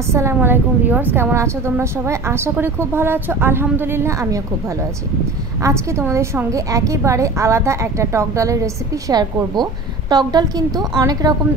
আসসালামু আলাইকুম ভিউয়ার্স, কেমন আছো তোমরা সবাই? আশা করি খুব ভালো আছো। আলহামদুলিল্লাহ, আমিও খুব ভালো আছি। আজকে তোমাদের সঙ্গে একেবারে আলাদা একটা টক ডালের রেসিপি শেয়ার করব। টক ডাল কিন্তু অনেক রকম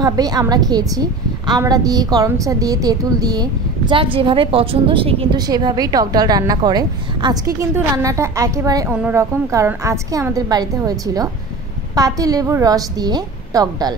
ভাবেই আমরা খেয়েছি, আমরা দিয়ে, গরম চা দিয়ে, তেঁতুল দিয়ে, যার যেভাবে পছন্দ সে কিন্তু সেভাবেই টক ডাল রান্না করে। আজকে কিন্তু রান্নাটা একেবারে অন্যরকম, কারণ আজকে আমাদের বাড়িতে হয়েছিল পাতিলেবুর রস দিয়ে টক ডাল।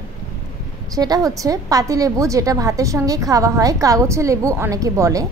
সেটা হচ্ছে পাতিলেবু, যেটা ভাতের সঙ্গে খাওয়া হয়, কাগজে লেবু অনেকে বলে।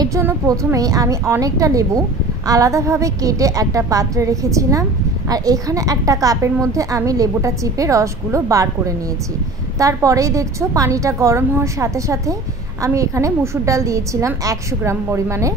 এর জন্য প্রথমেই আমি অনেকটা লেবু আলাদাভাবে কেটে একটা পাত্রে রেখেছিলাম, আর এখানে একটা কাপের মধ্যে আমি লেবুটা চিপে রসগুলো বার করে নিয়েছি। তারপরেই দেখছো পানিটা গরম হওয়ার সাথে সাথে আমি এখানে মুসুর ডাল দিয়েছিলাম 100 গ্রাম পরিমাণে।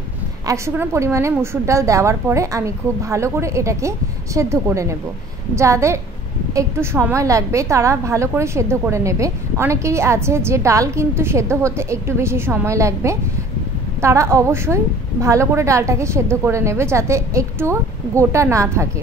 100 গ্রাম পরিমাণে মুসুর ডাল দেওয়ার পরে আমি খুব ভালো করে এটাকে সেদ্ধ করে নেব। যাদের একটু সময় লাগবে তারা ভালো করে সেদ্ধ করে নেবে। অনেকেরই আছে যে ডাল কিন্তু সেদ্ধ হতে একটু বেশি সময় লাগবে, তারা অবশ্যই ভালো করে ডালটাকে সেদ্ধ করে নেবে যাতে একটু গোটা না থাকে।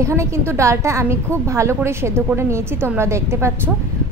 এখানে কিন্তু ডালটা আমি খুব ভালো করে সেদ্ধ করে নিয়েছি, তোমরা দেখতে পাচ্ছ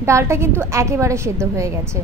ডালটা কিন্তু একেবারে সেদ্ধ হয়ে গেছে।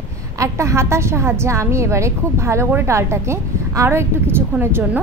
একটা হাতার সাহায্যে আমি এবারে খুব ভালো করে ডালটাকে আরও একটু কিছুক্ষণের জন্য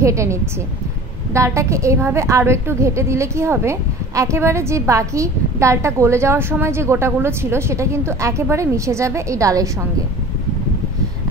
ঘেটে নিচ্ছি। ডালটাকে এইভাবে আরও একটু ঘেটে দিলে কি হবে, একেবারে যে বাকি ডালটা গলে যাওয়ার সময় যে গোটাগুলো ছিল সেটা কিন্তু একেবারে মিশে যাবে এই ডালের সঙ্গে।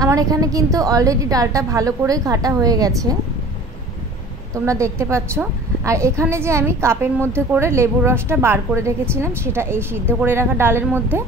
আমার এখানে কিন্তু অলরেডি ডালটা ভালো করে ঘাটা হয়ে গেছে, তোমরা দেখতে পাচ্ছ। আর এখানে যে আমি কাপের মধ্যে করে লেবুর রসটা বার করে রেখেছিলাম সেটা এই সিদ্ধ করে রাখা ডালের মধ্যে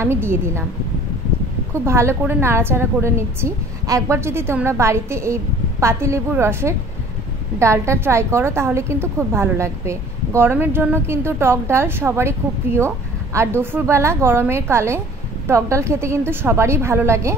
আমি দিয়ে দিলাম। খুব ভালো করে নাড়াচাড়া করে নিচ্ছি। একবার যদি তোমরা বাড়িতে এই পাতিলেবুর রসের ডালটা ট্রাই করো তাহলে কিন্তু খুব ভালো লাগবে। গরমের জন্য কিন্তু টক ডাল সবারই খুব প্রিয়, আর দুপুরবেলা গরমের কালে টক ডাল খেতে কিন্তু সবারই ভালো লাগে,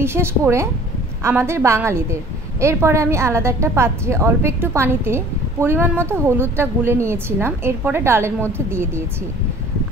বিশেষ করে আমাদের বাঙালিদের। এরপরে আমি আলাদা একটা পাত্রে অল্প একটু পানিতে পরিমাণ মতো হলুদটা গুলে নিয়েছিলাম, এরপরে ডালের মধ্যে দিয়ে দিয়েছি।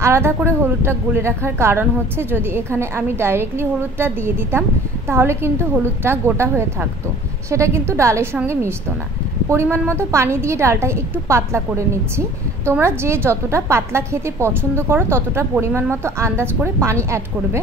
আলাদা করে হলুদটা গুলে রাখার কারণ হচ্ছে যদি এখানে আমি ডাইরেক্টলি হলুদটা দিয়ে দিতাম তাহলে কিন্তু হলুদটা গোটা হয়ে থাকতো, সেটা কিন্তু ডালের সঙ্গে মিশতো না। পরিমাণ মতো পানি দিয়ে ডালটা একটু পাতলা করে নিচ্ছি। তোমরা যে যতটা পাতলা খেতে পছন্দ করো ততটা পরিমাণ মতো আন্দাজ করে পানি অ্যাড করবে।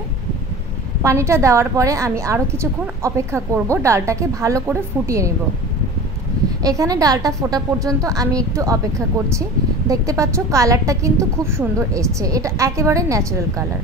পানিটা দেওয়ার পরে আমি আরও কিছুক্ষণ অপেক্ষা করব, ডালটাকে ভালো করে ফুটিয়ে নেব। এখানে ডালটা ফোটা পর্যন্ত আমি একটু অপেক্ষা করছি। দেখতে পাচ্ছ কালারটা কিন্তু খুব সুন্দর এসছে, এটা একেবারে ন্যাচারাল কালার।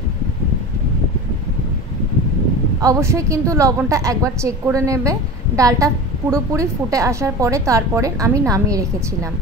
অবশ্যই কিন্তু লবণটা একবার চেক করে নেবে। ডালটা পুরোপুরি ফুটে আসার পরে তারপরে আমি নামিয়ে রেখেছিলাম।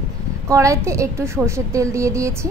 কড়াইতে একটু সর্ষের তেল দিয়ে দিয়েছি,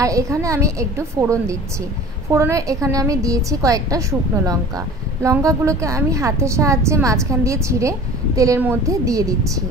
আর এখানে আমি একটু ফোড়ন দিচ্ছি। ফোড়নের এখানে আমি দিয়েছি কয়েকটা শুকনো লঙ্কা। লঙ্কাগুলোকে আমি হাতের সাহায্যে মাঝখান দিয়ে ছিঁড়ে তেলের মধ্যে দিয়ে দিচ্ছি।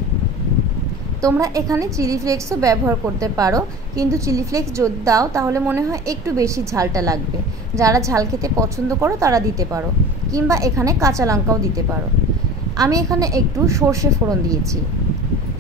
তোমরা এখানে চিলি ফ্লেক্সও ব্যবহার করতে পারো, কিন্তু চিলি ফ্লেক্স যদি দাও তাহলে মনে হয় একটু বেশি ঝালটা লাগবে। যারা ঝাল খেতে পছন্দ করো তারা দিতে পারো, কিংবা এখানে কাঁচা লঙ্কাও দিতে পারো। আমি এখানে একটু সর্ষে ফোড়ন দিয়েছি,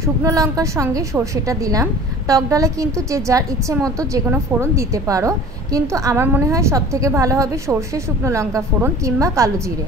শুকনো লঙ্কার সঙ্গে সর্ষেটা দিলাম। টক ডালে কিন্তু যে যার ইচ্ছে মতো যে কোনো ফোড়ন দিতে পারো, কিন্তু আমার মনে হয় সবথেকে ভালো হবে সর্ষে, শুকনো লঙ্কা ফোড়ন কিংবা কালো জিরে।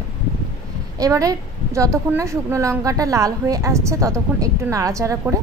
এবারে যতক্ষণ না শুকনো লঙ্কাটা লাল হয়ে আসছে ততক্ষণ একটু নাড়াচাড়া করে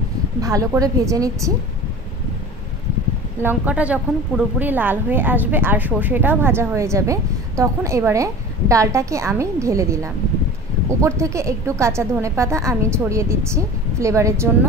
ভালো করে ভেজে নিচ্ছি। লঙ্কাটা যখন পুরোপুরি লাল হয়ে আসবে আর সর্ষেটাও ভাজা হয়ে যাবে তখন এবারে ডালটাকে আমি ঢেলে দিলাম। উপর থেকে একটু কাঁচা ধনেপাতা আমি ছড়িয়ে দিচ্ছি ফ্লেভারের জন্য।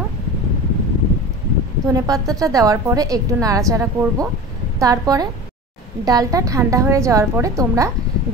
ধনেপাতাটা দেওয়ার পরে একটু নাড়াচাড়া করব। তারপরে ডালটা ঠান্ডা হয়ে যাওয়ার পরে তোমরা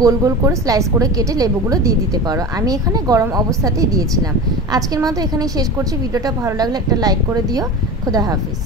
গোল গোল করে স্লাইস করে কেটে লেবুগুলো দিয়ে দিতে পারো। আমি এখানে গরম অবস্থাতেই দিয়েছিলাম। আজকের মতো এখানেই শেষ করছি। ভিডিওটা ভালো লাগলে একটা লাইক করে দিও। খোদা হাফিজ।